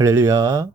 할렐루야.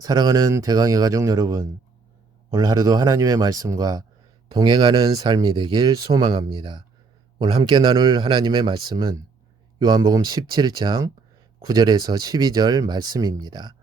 사랑하는 대강의 가족 여러분, 오늘 하루도 하나님의 말씀과 동행하는 삶이 되길 소망합니다. 오늘 함께 나눌 하나님의 말씀은 요한복음 17장 9절에서 12절 말씀입니다.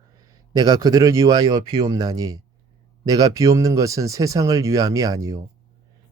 내가 그들을 위하여 비옵나니 내가 비옵는 것은 세상을 위함이 아니요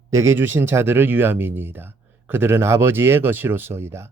내게 주신 자들을 위함이니이다. 그들은 아버지의 것이로소이다.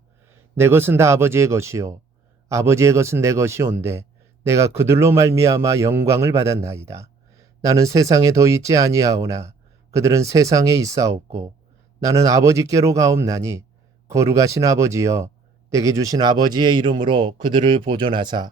내 것은 다 아버지의 것이요 아버지의 것은 내 것이온데 내가 그들로 말미암아 영광을 받았나이다. 나는 세상에 더 있지 아니하오나 그들은 세상에 있사옵고 나는 아버지께로 가옵나니 거룩하신 아버지여 내게 주신 아버지의 이름으로 그들을 보존하사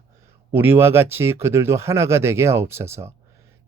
우리와 같이 그들도 하나가 되게 하옵소서.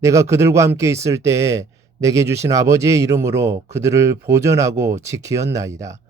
내가 그들과 함께 있을 때에 내게 주신 아버지의 이름으로 그들을 보존하고 지키었나이다.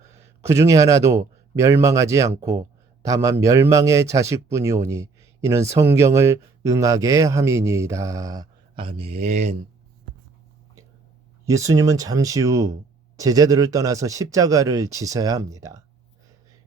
그 중에 하나도 멸망하지 않고 다만 멸망의 자식뿐이오니 이는 성경을 응하게 함이니이다. 아멘. 예수님은 잠시 후 제자들을 떠나서 십자가를 지셔야 합니다.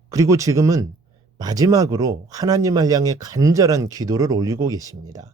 그리고 지금은 마지막으로 하나님을 향해 간절한 기도를 올리고 계십니다.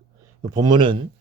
본문은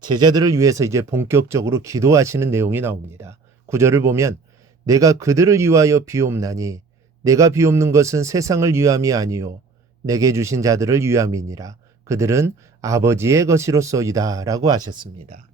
제자들을 위해서 이제 본격적으로 기도하시는 내용이 나옵니다. 9절을 보면 내가 그들을 위하여 비옵나니 내가 비옵는 것은 세상을 위함이 아니요 내게 주신 자들을 위함이니라. 그들은 아버지의 것이로소이다 라고 하셨습니다.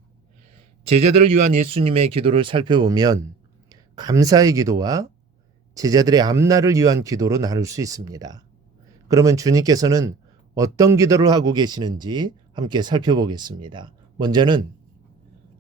제자들을 위한 예수님의 기도를 살펴보면 감사의 기도와 제자들의 앞날을 위한 기도로 나눌 수 있습니다. 그러면 주님께서는 어떤 기도를 하고 계시는지 함께 살펴보겠습니다. 먼저는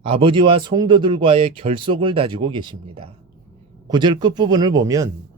아버지와 성도들과의 결속을 다지고 계십니다. 9절 끝부분을 보면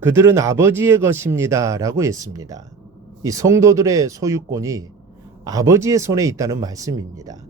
그들은 아버지의 것입니다 라고 했습니다. 이 성도들의 소유권이 아버지의 손에 있다는 말씀입니다.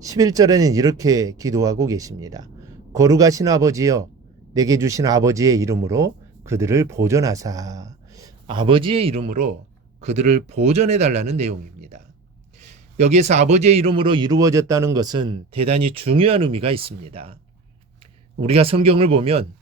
11절에는 이렇게 기도하고 계십니다. 거룩하신 아버지여 내게 주신 아버지의 이름으로 그들을 보존하사. 아버지의 이름으로 그들을 보존해 달라는 내용입니다. 여기에서 아버지의 이름으로 이루어졌다는 것은 대단히 중요한 의미가 있습니다. 우리가 성경을 보면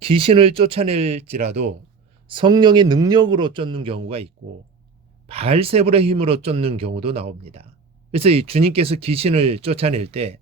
귀신을 쫓아낼지라도 성령의 능력으로 쫓는 경우가 있고 바알세불의 힘으로 쫓는 경우도 나옵니다. 그래서 주님께서 귀신을 쫓아낼 때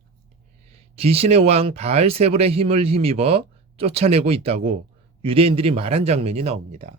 귀신의 왕 바알세불의 힘을 힘입어 쫓아내고 있다고 유대인들이 말한 장면이 나옵니다.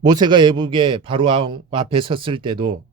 모세가 애국의 바로 앞에 섰을 때도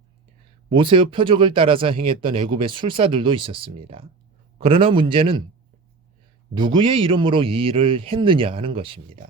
모세의 표적을 따라서 행했던 애굽의 술사들도 있었습니다. 그러나 문제는 누구의 이름으로 이 일을 했느냐 하는 것입니다.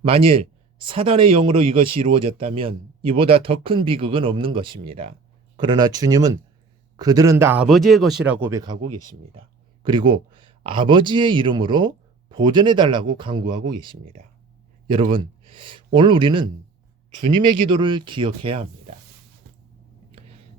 만일 사단의 영으로 이것이 이루어졌다면 이보다 더 큰 비극은 없는 것입니다. 그러나 주님은 그들은 다 아버지의 것이라 고백하고 계십니다. 그리고 아버지의 이름으로 보존해달라고 강구하고 계십니다. 여러분, 오늘 우리는 주님의 기도를 기억해야 합니다.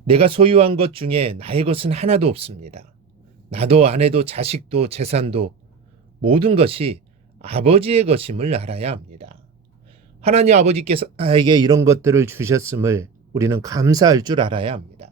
내가 소유한 것 중에 나의 것은 하나도 없습니다. 나도 아내도 자식도 재산도 모든 것이 아버지의 것임을 알아야 합니다. 하나님 아버지께서 나에게 이런 것들을 주셨음을 우리는 감사할 줄 알아야 합니다.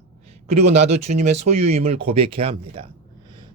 그리고 나도 주님의 소유임을 고백해야 합니다.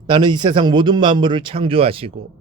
나는 이 세상 모든 만물을 창조하시고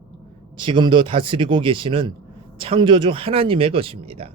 지금도 다스리고 계시는 창조주 하나님의 것입니다.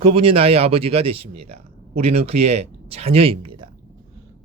그분이 나의 아버지가 되십니다. 우리는 그의 자녀입니다.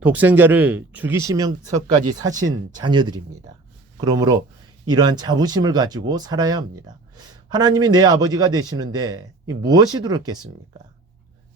독생자를 죽이시면서까지 사신 자녀들입니다. 그러므로 이러한 자부심을 가지고 살아야 합니다. 하나님이 내 아버지가 되시는데 무엇이 두렵겠습니까?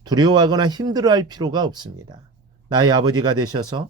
두려워하거나 힘들어할 필요가 없습니다. 나의 아버지가 되셔서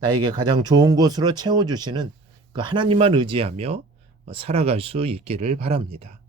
나에게 가장 좋은 곳으로 채워주시는 그 하나님만 의지하며 살아갈 수 있기를 바랍니다.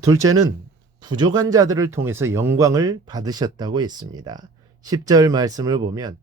둘째는 부족한 자들을 통해서 영광을 받으셨다고 했습니다. 10절 말씀을 보면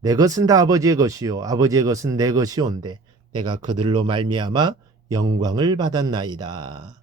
내 것은 다 아버지의 것이요 아버지의 것은 내 것이온데 내가 그들로 말미암아 영광을 받았나이다.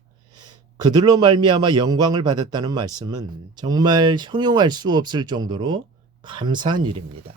그들로 말미암아 영광을 받았다는 말씀은 정말 형용할 수 없을 정도로 감사한 일입니다.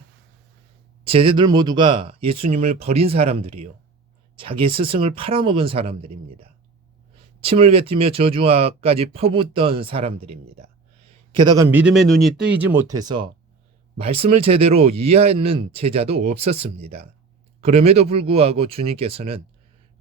제자들 모두가 예수님을 버린 사람들이요 자기 스승을 팔아먹은 사람들입니다. 침을 뱉으며 저주와까지 퍼붓던 사람들입니다. 게다가 믿음의 눈이 뜨이지 못해서 말씀을 제대로 이해하는 제자도 없었습니다. 그럼에도 불구하고 주님께서는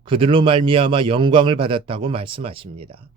그들로 말미암아 영광을 받았다고 말씀하십니다.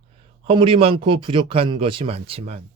허물이 많고 부족한 것이 많지만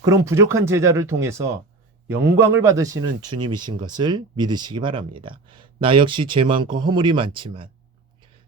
그런 부족한 제자를 통해서 영광을 받으시는 주님이신 것을 믿으시기 바랍니다. 나 역시 죄 많고 허물이 많지만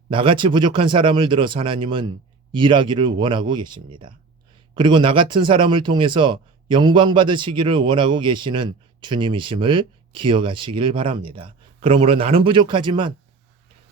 나같이 부족한 사람을 들어서 하나님은 일하기를 원하고 계십니다. 그리고 나 같은 사람을 통해서 영광 받으시기를 원하고 계시는 주님이심을 기억하시기를 바랍니다. 그러므로 나는 부족하지만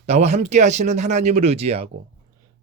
나와 함께 하시는 하나님을 의지하고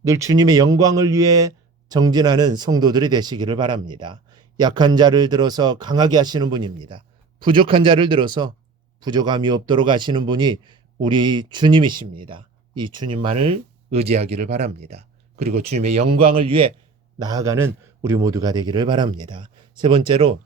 늘 주님의 영광을 위해 정진하는 성도들이 되시기를 바랍니다. 약한 자를 들어서 강하게 하시는 분입니다. 부족한 자를 들어서 부족함이 없도록 하시는 분이 우리 주님이십니다. 이 주님만을 의지하기를 바랍니다. 그리고 주님의 영광을 위해 나아가는 우리 모두가 되기를 바랍니다. 세 번째로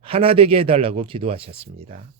하나 되게 해달라고 기도하셨습니다.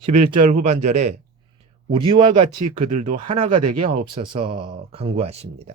11절 후반절에 우리와 같이 그들도 하나가 되게 하옵소서 간구하십니다.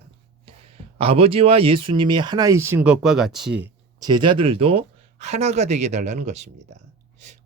아버지와 예수님이 하나이신 것과 같이 제자들도 하나가 되게 해달라는 것입니다.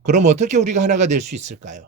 그럼 어떻게 우리가 하나가 될 수 있을까요?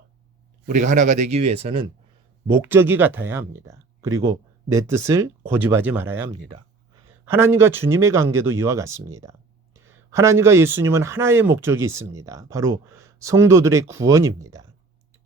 우리가 하나가 되기 위해서는 목적이 같아야 합니다. 그리고 내 뜻을 고집하지 말아야 합니다. 하나님과 주님의 관계도 이와 같습니다. 하나님과 예수님은 하나의 목적이 있습니다. 바로 성도들의 구원입니다.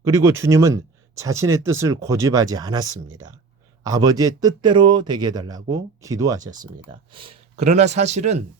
그리고 주님은 자신의 뜻을 고집하지 않았습니다. 아버지의 뜻대로 되게 해달라고 기도하셨습니다. 그러나 사실은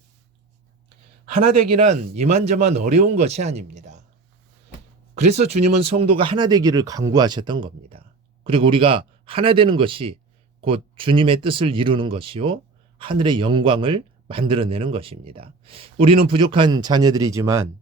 하나 되기란 이만저만 어려운 것이 아닙니다. 그래서 주님은 성도가 하나 되기를 간구하셨던 겁니다. 그리고 우리가 하나 되는 것이 곧 주님의 뜻을 이루는 것이요 하늘의 영광을 만들어내는 것입니다. 우리는 부족한 자녀들이지만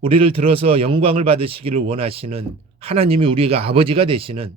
우리를 들어서 영광을 받으시기를 원하시는 하나님이 우리가 아버지가 되시는,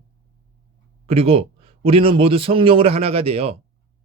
그리고 우리는 모두 성령으로 하나가 되어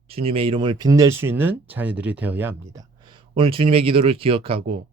주님의 이름을 빛낼 수 있는 자녀들이 되어야 합니다. 오늘 주님의 기도를 기억하고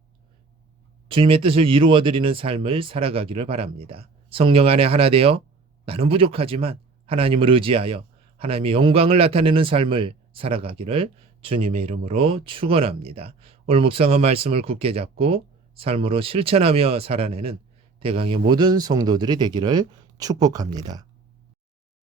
주님의 뜻을 이루어드리는 삶을 살아가기를 바랍니다. 성령 안에 하나 되어 나는 부족하지만 하나님을 의지하여 하나님의 영광을 나타내는 삶을 살아가기를 주님의 이름으로 축원합니다. 오늘 묵상한 말씀을 굳게 잡고 삶으로 실천하며 살아내는 대강의 모든 성도들이 되기를 축복합니다.